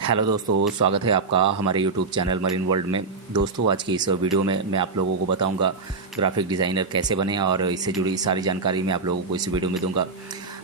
Hello दोस्तों, स्वागत है आपका हमारे यूट्यूब चैनल मरीन वर्ल्ड में। दोस्तों, आज की इस वीडियो में मैं आप लोगों को बताऊंगा ग्राफिक डिज़ाइनर कैसे बने और इससे जुड़ी सारी जानकारी मैं आप लोगों को इस वीडियो में दूंगा।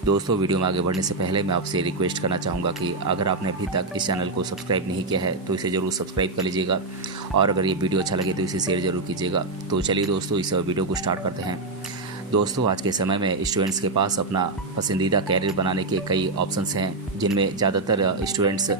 दोस्तों, वीडियो में आगे बढ़ने से पहले मैं आपसे रिक्वेस्ट करना चाहूँगा कि अगर आपने अभी तक इस चैनल को सब्सक्राइब नहीं किया है तो इसे ज़रूर सब्सक्राइब कर लीजिएगा और अगर ये वीडियो अच्छा लगे तो इसे शेयर ज़रूर कीजिएगा। तो चलिए दोस्तों, इस वीडियो को स्टार्ट करते हैं। दोस्तों, आज के समय में स्टूडेंट्स के पास अपना पसंदीदा कैरियर बनाने के कई ऑप्शंस हैं, जिनमें ज़्यादातर स्टूडेंट्स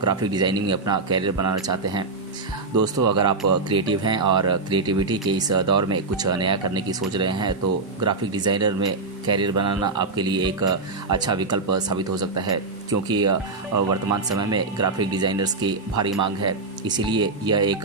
ग्राफिक डिज़ाइनिंग में अपना कैरियर बनाना चाहते हैं। दोस्तों, अगर आप क्रिएटिव हैं और क्रिएटिविटी के इस दौर में कुछ नया करने की सोच रहे हैं तो ग्राफिक डिज़ाइनर में कैरियर बनाना आपके लिए एक अच्छा विकल्प साबित हो सकता है, क्योंकि वर्तमान समय में ग्राफिक डिज़ाइनर्स की भारी मांग है। इसीलिए यह एक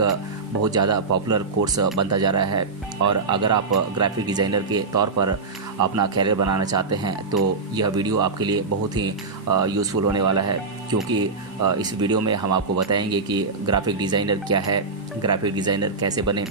बहुत ज़्यादा पॉपुलर कोर्स बनता जा रहा है और अगर आप ग्राफिक डिज़ाइनर के तौर पर अपना कैरियर बनाना चाहते हैं तो यह वीडियो आपके लिए बहुत ही यूज़फुल होने वाला है, क्योंकि इस वीडियो में हम आपको बताएंगे कि ग्राफिक डिज़ाइनर क्या है, ग्राफिक डिज़ाइनर कैसे बने,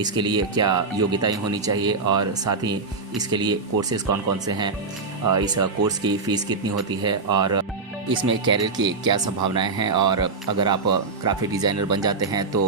इसके लिए क्या योग्यताएं होनी चाहिए और साथ ही इसके लिए कोर्सेज़ कौन कौन से हैं, इस कोर्स की फ़ीस कितनी होती है और इसमें कैरियर की क्या संभावनाएं हैं और अगर आप ग्राफिक डिज़ाइनर बन जाते हैं तो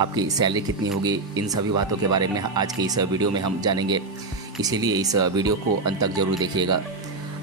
आपकी सैलरी कितनी होगी। इन सभी बातों के बारे में आज की इस वीडियो में हम जानेंगे, इसीलिए इस वीडियो को अंत तक जरूर देखिएगा।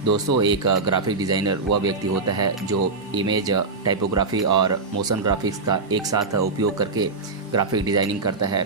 दोस्तों, एक ग्राफिक डिज़ाइनर वह व्यक्ति होता है जो इमेज, टाइपोग्राफी और मोशन ग्राफिक्स का एक साथ उपयोग करके ग्राफिक डिज़ाइनिंग करता है।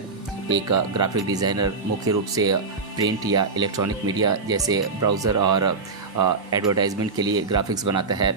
एक ग्राफिक डिज़ाइनर मुख्य रूप से प्रिंट या इलेक्ट्रॉनिक मीडिया जैसे ब्राउज़र और एडवर्टाइजमेंट के लिए ग्राफिक्स बनाता है।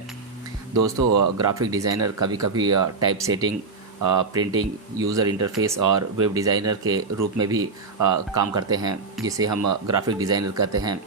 दोस्तों, ग्राफिक डिज़ाइनर कभी कभी type setting, printing, user interface और वेब डिज़ाइनर के रूप में भी काम करते हैं, जिसे हम ग्राफिक डिज़ाइनर कहते हैं।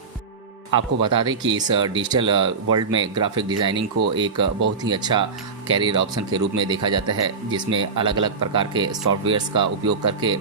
आपको बता दें कि इस डिजिटल वर्ल्ड में ग्राफिक डिज़ाइनिंग को एक बहुत ही अच्छा कैरियर ऑप्शन के रूप में देखा जाता है, जिसमें अलग अलग प्रकार के सॉफ्टवेयर्स का उपयोग करके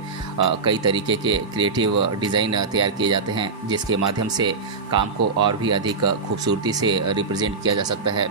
कई तरीके के क्रिएटिव डिज़ाइन तैयार किए जाते हैं, जिसके माध्यम से काम को और भी अधिक खूबसूरती से रिप्रेजेंट किया जा सकता है।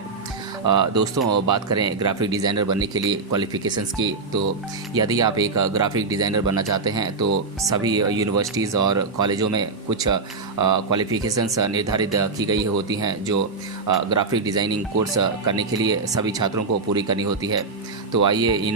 दोस्तों, बात करें ग्राफिक डिज़ाइनर बनने के लिए क्वालिफ़िकेशंस की, तो यदि आप एक ग्राफिक डिज़ाइनर बनना चाहते हैं तो सभी यूनिवर्सिटीज़ और कॉलेजों में कुछ क्वालिफ़िकेशंस निर्धारित की गई होती हैं जो ग्राफिक डिज़ाइनिंग कोर्स करने के लिए सभी छात्रों को पूरी करनी होती है। तो आइए इन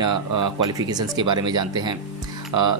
क्वालिफ़िकेशंस के बारे में जानते हैं।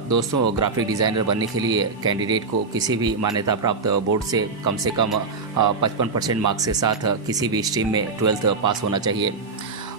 दोस्तों, ग्राफिक डिज़ाइनर बनने के लिए कैंडिडेट को किसी भी मान्यता प्राप्त बोर्ड से कम 55% मार्क्स के साथ किसी भी स्ट्रीम में 12th पास होना चाहिए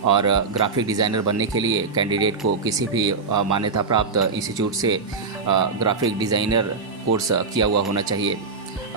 और ग्राफिक डिज़ाइनर बनने के लिए कैंडिडेट को किसी भी मान्यता प्राप्त इंस्टीट्यूट से ग्राफिक डिज़ाइनर कोर्स किया हुआ होना चाहिए।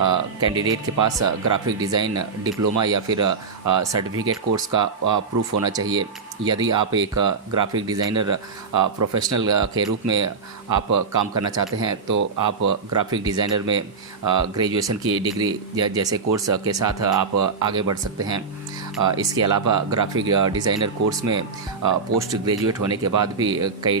कैंडिडेट के पास ग्राफिक डिज़ाइन डिप्लोमा या फिर सर्टिफिकेट कोर्स का प्रूफ होना चाहिए। यदि आप एक ग्राफिक डिज़ाइनर प्रोफेशनल के रूप में आप काम करना चाहते हैं तो आप ग्राफिक डिज़ाइनर में ग्रेजुएशन की डिग्री जैसे कोर्स के साथ आप आगे बढ़ सकते हैं। इसके अलावा ग्राफिक डिज़ाइनर कोर्स में पोस्ट ग्रेजुएट होने के बाद भी कई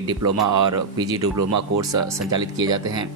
डिप्लोमा और पीजी डिप्लोमा कोर्स संचालित किए जाते हैं।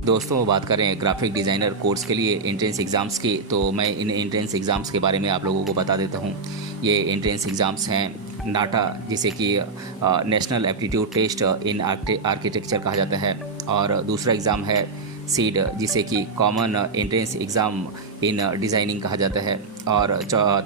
दोस्तों, बात करें ग्राफिक डिज़ाइनर कोर्स के लिए एंट्रेंस एग्ज़ाम्स की, तो मैं इन एंट्रेंस एग्ज़ाम्स के बारे में आप लोगों को बता देता हूँ। ये एंट्रेंस एग्ज़ाम्स हैं नाटा, जिसे कि national aptitude test in architecture कहा जाता है, और दूसरा एग्ज़ाम है सीड, जिसे कि common entrance exam in designing कहा जाता है, और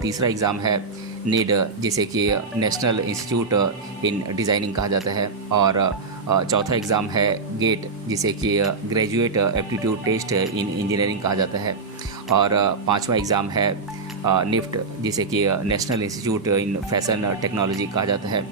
तीसरा एग्ज़ाम है नीड, जिसे कि नेशनल इंस्टीट्यूट इन डिज़ाइनिंग कहा जाता है, और चौथा एग्ज़ाम है गेट, जिसे कि graduate aptitude test in engineering कहा जाता है, और पांचवा एग्ज़ाम है निफ्ट, जिसे कि national institute in fashion technology कहा जाता है।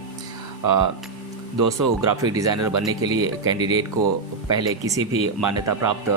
दोस्तों, ग्राफिक डिज़ाइनर बनने के लिए कैंडिडेट को पहले किसी भी मान्यता प्राप्त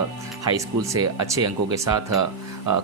हाई स्कूल से अच्छे अंकों के साथ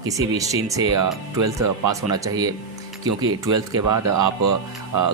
किसी भी स्ट्रीम से 12th पास होना चाहिए, क्योंकि 12th के बाद आप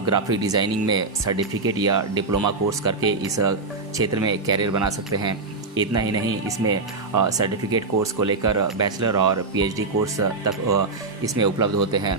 ग्राफिक डिज़ाइनिंग में सर्टिफिकेट या डिप्लोमा कोर्स करके इस क्षेत्र में कैरियर बना सकते हैं। इतना ही नहीं, इसमें सर्टिफिकेट कोर्स को लेकर बैचलर और पीएचडी कोर्स तक इसमें उपलब्ध होते हैं,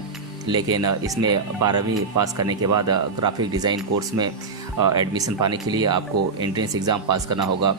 लेकिन इसमें 12वीं पास करने के बाद ग्राफिक डिज़ाइन कोर्स में एडमिशन पाने के लिए आपको एंट्रेंस एग्ज़ाम पास करना होगा।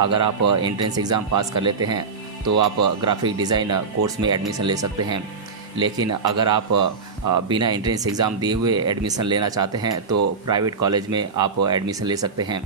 अगर आप एंट्रेंस एग्ज़ाम पास कर लेते हैं तो आप ग्राफिक डिज़ाइन कोर्स में एडमिशन ले सकते हैं, लेकिन अगर आप बिना एंट्रेंस एग्ज़ाम दिए हुए एडमिशन लेना चाहते हैं तो प्राइवेट कॉलेज में आप एडमिशन ले सकते हैं।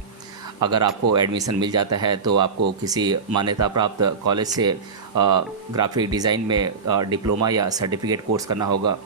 अगर आपको एडमिशन मिल जाता है तो आपको किसी मान्यता प्राप्त कॉलेज से ग्राफिक डिज़ाइन में डिप्लोमा या सर्टिफिकेट कोर्स करना होगा।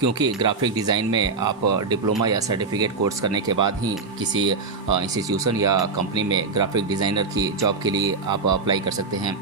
क्योंकि ग्राफिक डिज़ाइन में आप डिप्लोमा या सर्टिफिकेट कोर्स करने के बाद ही किसी इंस्टीट्यूशन या कंपनी में ग्राफिक डिज़ाइनर की जॉब के लिए आप अप्लाई कर सकते हैं।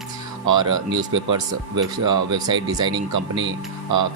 और newspapers, website designing company,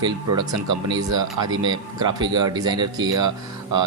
film production companies आदि में ग्राफिक डिज़ाइनर की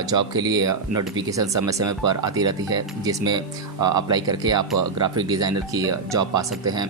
जॉब के लिए नोटिफिकेशन समय समय पर आती रहती है, जिसमें अप्लाई करके आप ग्राफिक डिज़ाइनर की जॉब पा सकते हैं।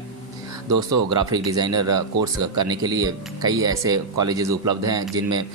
दोस्तों, ग्राफिक डिज़ाइनर कोर्स करने के लिए कई ऐसे कॉलेजेस उपलब्ध हैं जिनमें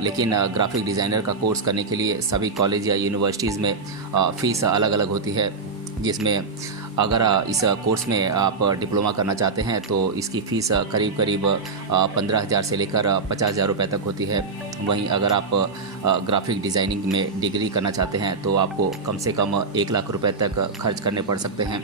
लेकिन ग्राफिक डिज़ाइनर का कोर्स करने के लिए सभी कॉलेज या यूनिवर्सिटीज़ में फ़ीस अलग अलग होती है, जिसमें अगर इस कोर्स में आप डिप्लोमा करना चाहते हैं तो इसकी फ़ीस करीब करीब 15,000 से लेकर 50,000 रुपये तक होती है। वहीं अगर आप ग्राफिक डिज़ाइनिंग में डिग्री करना चाहते हैं तो आपको कम से कम 1 लाख रुपये तक खर्च करने पड़ सकते हैं।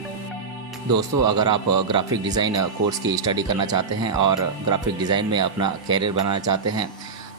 दोस्तों, अगर आप ग्राफिक डिज़ाइन कोर्स की स्टडी करना चाहते हैं और ग्राफिक डिज़ाइन में अपना कैरियर बनाना चाहते हैं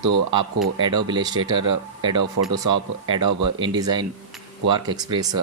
तो आपको adobe Illustrator, Adobe Photoshop, adobe InDesign, quark express,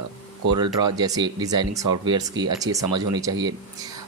Corel Draw जैसी डिज़ाइनिंग सॉफ्टवेयर्स की अच्छी समझ होनी चाहिए,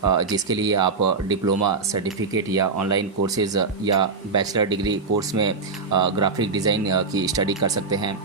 जिसके लिए आप डिप्लोमा, सर्टिफिकेट या ऑनलाइन कोर्सेज़ या बैचलर डिग्री कोर्स में ग्राफिक डिज़ाइन की स्टडी कर सकते हैं।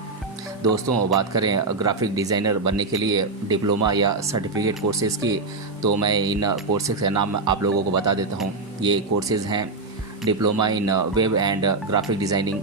दोस्तों, बात करें ग्राफिक डिज़ाइनर बनने के लिए डिप्लोमा या सर्टिफिकेट कोर्सेज़ की, तो मैं इन कोर्सेज़ का नाम आप लोगों को बता देता हूँ। ये कोर्सेज़ हैं: diploma in web and graphic designing,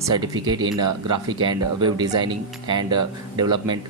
certificate in graphic and web designing and development,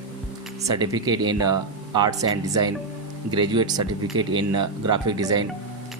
certificate in arts and design, graduate certificate in graphic design,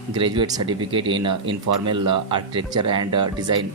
graduate certificate in informal architecture and design.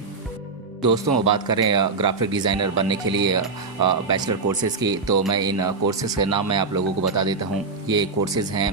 दोस्तों, बात करें graphic designer बनने के लिए bachelor courses की, तो मैं इन courses के नाम मैं आप लोगों को बता देता हूँ। ये कोर्सेज़ हैं: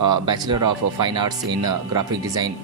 bachelor of fine arts in graphic design,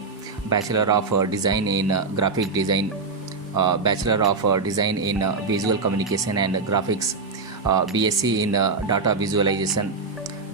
bachelor of design in graphic design, bachelor of design in visual communication and graphics, BSc in data visualisation,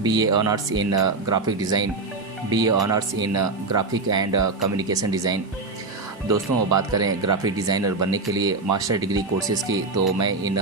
BA honours in graphic design, BA honours in graphic and communication design. दोस्तों, बात करें graphic designer बनने के लिए master degree courses की, तो मैं इन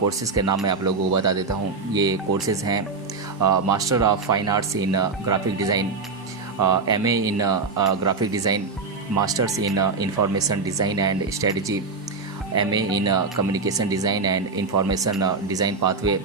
courses के नाम मैं आप लोगों को बता देता हूँ। ये कोर्सेज़ हैं: master of fine arts in graphic design, MA in graphic design, masters in information design and strategy, MA in communication design and information design pathway.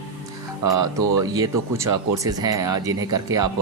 तो ये तो कुछ कोर्सेज़ हैं जिन्हें करके आप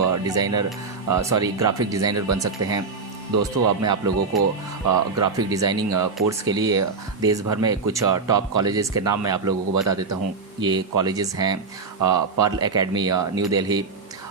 ग्राफिक डिज़ाइनर बन सकते हैं। दोस्तों, अब मैं आप लोगों को ग्राफिक डिज़ाइनिंग कोर्स के लिए देश भर में कुछ टॉप कॉलेजेस के नाम मैं आप लोगों को बता देता हूँ। ये कॉलेजेस हैं: Pearl Academy New Delhi,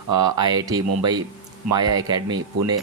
IIT Mumbai, Maya Academy Pune,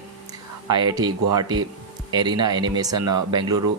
IIT Guwahati, Arena Animation Bengaluru,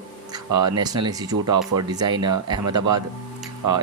National Institute of Design Ahmedabad,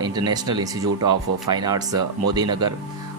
International Institute of fine Arts Modinagar,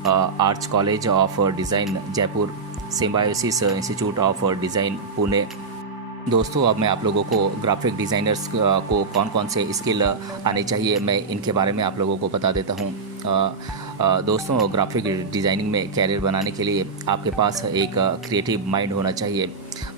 Arts College of Design Jaipur, Symbiosis Institute of Design Pune. दोस्तों, अब मैं आप लोगों को ग्राफिक डिज़ाइनर्स को कौन कौन से स्किल आने चाहिए मैं इनके बारे में आप लोगों को बता देता हूँ। दोस्तों, ग्राफिक डिज़ाइनिंग में कैरियर बनाने के लिए आपके पास एक क्रिएटिव माइंड होना चाहिए।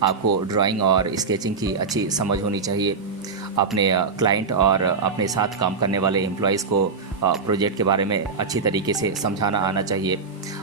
आपको ड्राइंग और स्केचिंग की अच्छी समझ होनी चाहिए। अपने क्लाइंट और अपने साथ काम करने वाले एम्प्लॉयज़ को प्रोजेक्ट के बारे में अच्छी तरीके से समझाना आना चाहिए।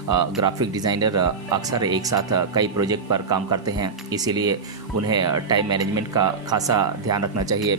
ग्राफिक डिज़ाइनर अक्सर एक साथ कई प्रोजेक्ट पर काम करते हैं, इसीलिए उन्हें टाइम मैनेजमेंट का खासा ध्यान रखना चाहिए।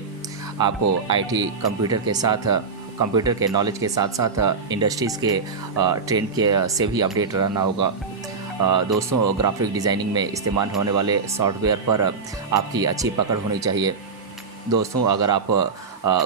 आपको आईटी कंप्यूटर के नॉलेज के साथ साथ इंडस्ट्रीज़ के ट्रेंड के से भी अपडेट रहना होगा। दोस्तों, ग्राफिक डिज़ाइनिंग में इस्तेमाल होने वाले सॉफ्टवेयर पर आपकी अच्छी पकड़ होनी चाहिए। दोस्तों, अगर आप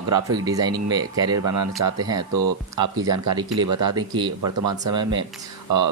ग्राफिक डिज़ाइनिंग में कैरियर बनाना चाहते हैं तो आपकी जानकारी के लिए बता दें कि वर्तमान समय में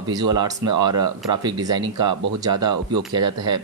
विजुअल आर्ट्स में और ग्राफिक डिज़ाइनिंग का बहुत ज़्यादा उपयोग किया जाता है।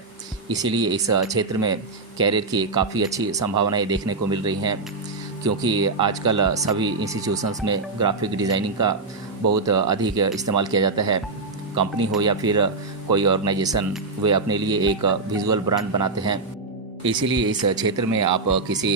इसीलिए इस क्षेत्र में कैरियर की काफ़ी अच्छी संभावनाएं देखने को मिल रही हैं, क्योंकि आजकल सभी इंस्टीट्यूशंस में ग्राफिक डिज़ाइनिंग का बहुत अधिक इस्तेमाल किया जाता है। कंपनी हो या फिर कोई ऑर्गेनाइजेशन, वे अपने लिए एक विजुअल ब्रांड बनाते हैं। इसीलिए इस क्षेत्र में आप किसी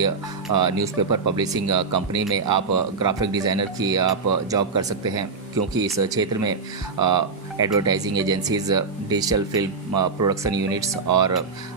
न्यूज़पेपर पब्लिशिंग कंपनी में आप ग्राफिक डिज़ाइनर की आप जॉब कर सकते हैं, क्योंकि इस क्षेत्र में advertising agencies, digital film production units और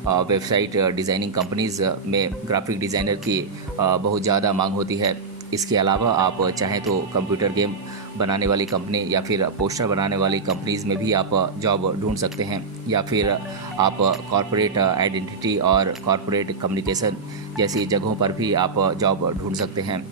वेबसाइट डिज़ाइनिंग कंपनीज़ में ग्राफिक डिज़ाइनर की बहुत ज़्यादा मांग होती है। इसके अलावा आप चाहें तो कंप्यूटर गेम बनाने वाली कंपनी या फिर पोस्टर बनाने वाली कंपनीज़ में भी आप जॉब ढूंढ सकते हैं, या फिर आप कॉरपोरेट आइडेंटिटी और कॉरपोरेट कम्युनिकेशन जैसी जगहों पर भी आप जॉब ढूंढ सकते हैं।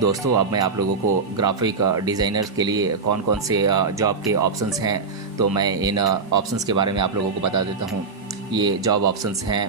दोस्तों, अब मैं आप लोगों को ग्राफिक डिज़ाइनर के लिए कौन कौन से जॉब के ऑप्शंस हैं, तो मैं इन ऑप्शंस के बारे में आप लोगों को बता देता हूं। ये जॉब ऑप्शंस हैं,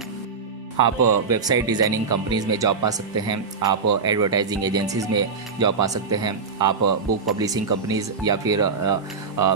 आप वेबसाइट डिज़ाइनिंग कंपनीज़ में जॉब पा सकते हैं, आप एडवर्टाइजिंग एजेंसीज़ में जॉब पा सकते हैं, आप बुक पब्लिशिंग कंपनीज़ या फिर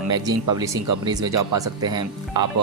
मैगजीन पब्लिशिंग कंपनीज़ में जॉब पा सकते हैं, आप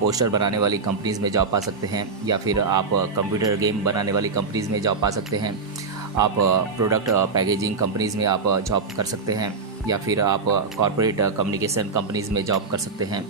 पोस्टर बनाने वाली कंपनीज़ में जॉब पा सकते हैं, या फिर आप कंप्यूटर गेम बनाने वाली कंपनीज़ में जॉब पा सकते हैं, आप प्रोडक्ट पैकेजिंग कंपनीज़ में आप जॉब कर सकते हैं, या फिर आप कॉरपोरेट कम्युनिकेशन कंपनीज़ में जॉब कर सकते हैं,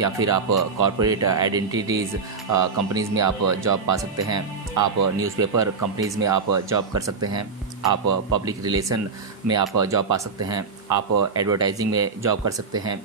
या फिर आप कॉरपोरेट आइडेंटिटीज़ कंपनीज़ में आप जॉब पा सकते हैं, आप न्यूज़पेपर कंपनीज़ में आप जॉब कर सकते हैं, आप पब्लिक रिलेशन में आप जॉब पा सकते हैं, आप एडवर्टाइजिंग में जॉब कर सकते हैं।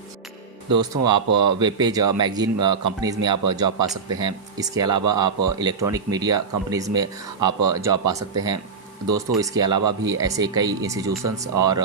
दोस्तों, आप वेब पेज मैगजीन कंपनीज़ में आप जॉब पा सकते हैं। इसके अलावा आप इलेक्ट्रॉनिक मीडिया कंपनीज़ में आप जॉब पा सकते हैं। दोस्तों, इसके अलावा भी ऐसे कई इंस्टीट्यूशंस और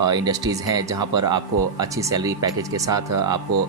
इंडस्ट्रीज़ हैं जहां पर आपको अच्छी सैलरी पैकेज के साथ आपको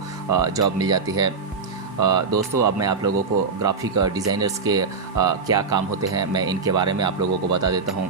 जॉब मिल जाती है। दोस्तों, अब मैं आप लोगों को ग्राफिक डिज़ाइनर्स के क्या काम होते हैं, मैं इनके बारे में आप लोगों को बता देता हूं।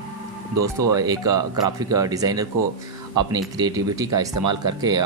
दोस्तों, एक ग्राफिक डिज़ाइनर को अपनी क्रिएटिविटी का इस्तेमाल करके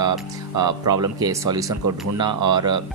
प्रॉब्लम के सॉल्यूशन को ढूंढना और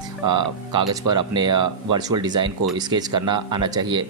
कागज़ पर अपने वर्चुअल डिज़ाइन को स्केच करना आना चाहिए,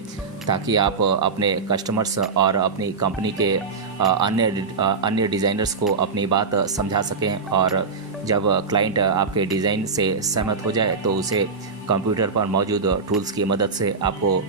ताकि आप अपने कस्टमर्स और अपनी कंपनी के अन्य डिज़ाइनर्स को अपनी बात समझा सकें, और जब क्लाइंट आपके डिज़ाइन से सहमत हो जाए तो उसे कंप्यूटर पर मौजूद टूल्स की मदद से आपको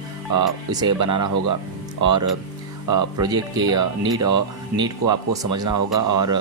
इसे बनाना होगा, और प्रोजेक्ट के नीड को आपको समझना होगा, और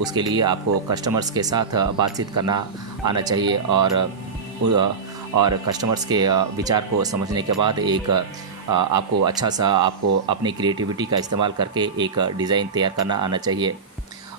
उसके लिए आपको कस्टमर्स के साथ बातचीत करना आना चाहिए, और कस्टमर्स के विचार को समझने के बाद आपको अच्छा सा आपको अपनी क्रिएटिविटी का इस्तेमाल करके एक डिज़ाइन तैयार करना आना चाहिए,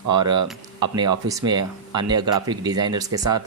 और अपने ऑफिस में अन्य ग्राफिक डिज़ाइनर्स के साथ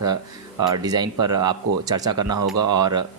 डिज़ाइन पर आपको चर्चा करना होगा और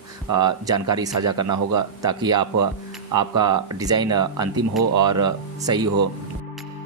जानकारी साझा करना होगा, ताकि आपका डिज़ाइन अंतिम हो और सही हो।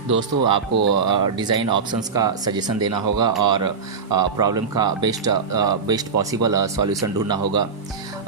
दोस्तों, आपको डिज़ाइन ऑप्शंस का सजेशन देना होगा और प्रॉब्लम का बेस्ट पॉसिबल सॉल्यूशन ढूंढना होगा।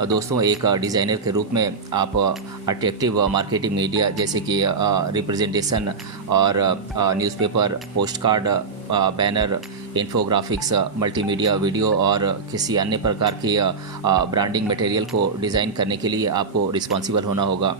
दोस्तों, एक डिज़ाइनर के रूप में आप अट्रैक्टिव मार्केटिंग मीडिया जैसे कि रिप्रेजेंटेशन और newspaper, postcard, banner, infographics, multimedia video और किसी अन्य प्रकार की ब्रांडिंग मटेरियल को डिज़ाइन करने के लिए आपको रिस्पॉन्सिबल होना होगा।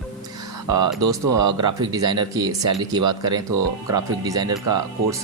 दोस्तों, ग्राफिक डिज़ाइनर की सैलरी की बात करें तो ग्राफिक डिज़ाइनर का कोर्स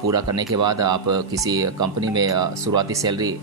पूरा करने के बाद आप किसी कंपनी में शुरुआती सैलरी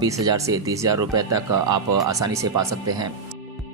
20,000 से 30,000 रुपये तक आप आसानी से पा सकते हैं।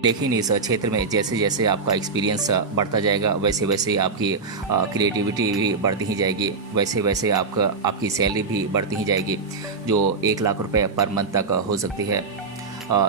लेकिन इस क्षेत्र में जैसे जैसे आपका एक्सपीरियंस बढ़ता जाएगा, वैसे वैसे आपकी क्रिएटिविटी भी बढ़ती ही जाएगी, वैसे वैसे आपकी सैलरी भी बढ़ती ही जाएगी, जो 1 लाख रुपए पर मंथ तक हो सकती है।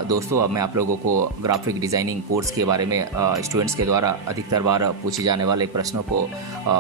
दोस्तों, अब मैं आप लोगों को ग्राफिक डिज़ाइनिंग कोर्स के बारे में स्टूडेंट्स के द्वारा अधिकतर बार पूछे जाने वाले प्रश्नों को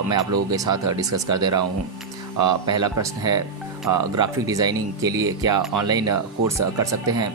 मैं आप लोगों के साथ डिस्कस कर दे रहा हूँ। पहला प्रश्न है, ग्राफिक डिज़ाइनिंग के लिए क्या ऑनलाइन कोर्स कर सकते हैं?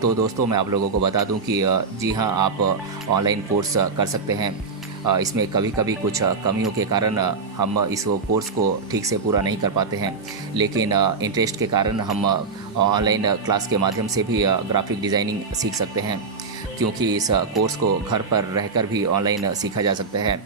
तो दोस्तों, मैं आप लोगों को बता दूं कि जी हाँ, आप ऑनलाइन कोर्स कर सकते हैं। इसमें कभी कभी कुछ कमियों के कारण हम इस कोर्स को ठीक से पूरा नहीं कर पाते हैं, लेकिन इंटरेस्ट के कारण हम ऑनलाइन क्लास के माध्यम से भी ग्राफिक डिज़ाइनिंग सीख सकते हैं, क्योंकि इस कोर्स को घर पर रहकर भी ऑनलाइन सीखा जा सकता है।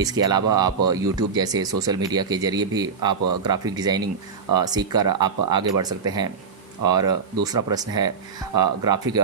इसके अलावा आप YouTube जैसे सोशल मीडिया के जरिए भी आप ग्राफिक डिज़ाइनिंग सीखकर आप आगे बढ़ सकते हैं। और दूसरा प्रश्न है, ग्राफिक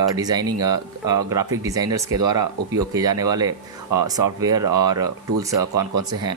डिज़ाइनर्स के द्वारा उपयोग किए जाने वाले सॉफ्टवेयर और टूल्स कौन कौन से हैं?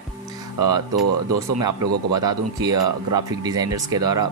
तो दोस्तों, मैं आप लोगों को बता दूं कि ग्राफिक डिज़ाइनर्स के द्वारा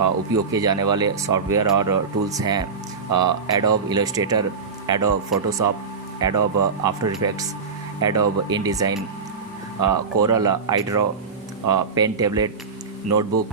उपयोग किए जाने वाले सॉफ्टवेयर और टूल्स हैं Adobe Illustrator, Adobe Photoshop, Adobe After Effects, Adobe InDesign, Corel Draw, pen tablet, notebook,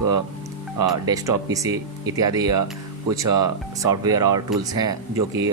desktop PC इत्यादि कुछ सॉफ्टवेयर और टूल्स हैं जो कि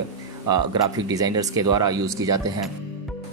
ग्राफिक डिज़ाइनर्स के द्वारा यूज़ किए जाते हैं।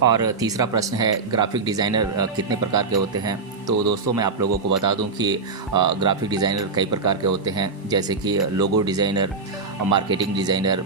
और तीसरा प्रश्न है, ग्राफिक डिज़ाइनर कितने प्रकार के होते हैं? तो दोस्तों, मैं आप लोगों को बता दूं कि ग्राफिक डिज़ाइनर कई प्रकार के होते हैं, जैसे कि logo designer, marketing designer,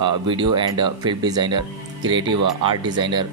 video and film designer, creative art designer,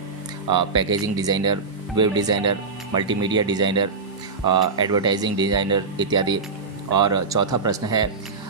packaging designer, web designer, multimedia designer, advertising designer इत्यादि। और चौथा प्रश्न है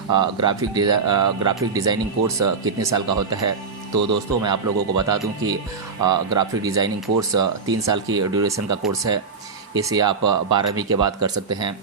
ग्राफिक डिज़ाइनिंग कोर्स कितने साल का होता है। तो दोस्तों मैं आप लोगों को बता दूं कि ग्राफिक डिज़ाइनिंग कोर्स 3 साल की ड्यूरेशन का कोर्स है। इसे आप 12वीं के बाद कर सकते हैं।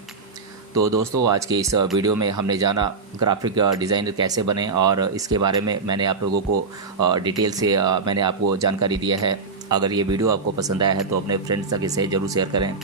तो दोस्तों आज के इस वीडियो में हमने जाना ग्राफिक डिज़ाइनर कैसे बने, और इसके बारे में मैंने आप लोगों को डिटेल से मैंने आपको जानकारी दिया है। अगर ये वीडियो आपको पसंद आया है तो अपने फ्रेंड्स तक इसे ज़रूर शेयर करें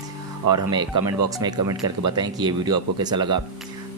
और हमें कमेंट बॉक्स में कमेंट करके बताएं कि ये वीडियो आपको कैसा लगा।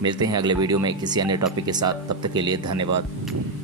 मिलते हैं अगले वीडियो में किसी अन्य टॉपिक के साथ। तब तक के लिए धन्यवाद।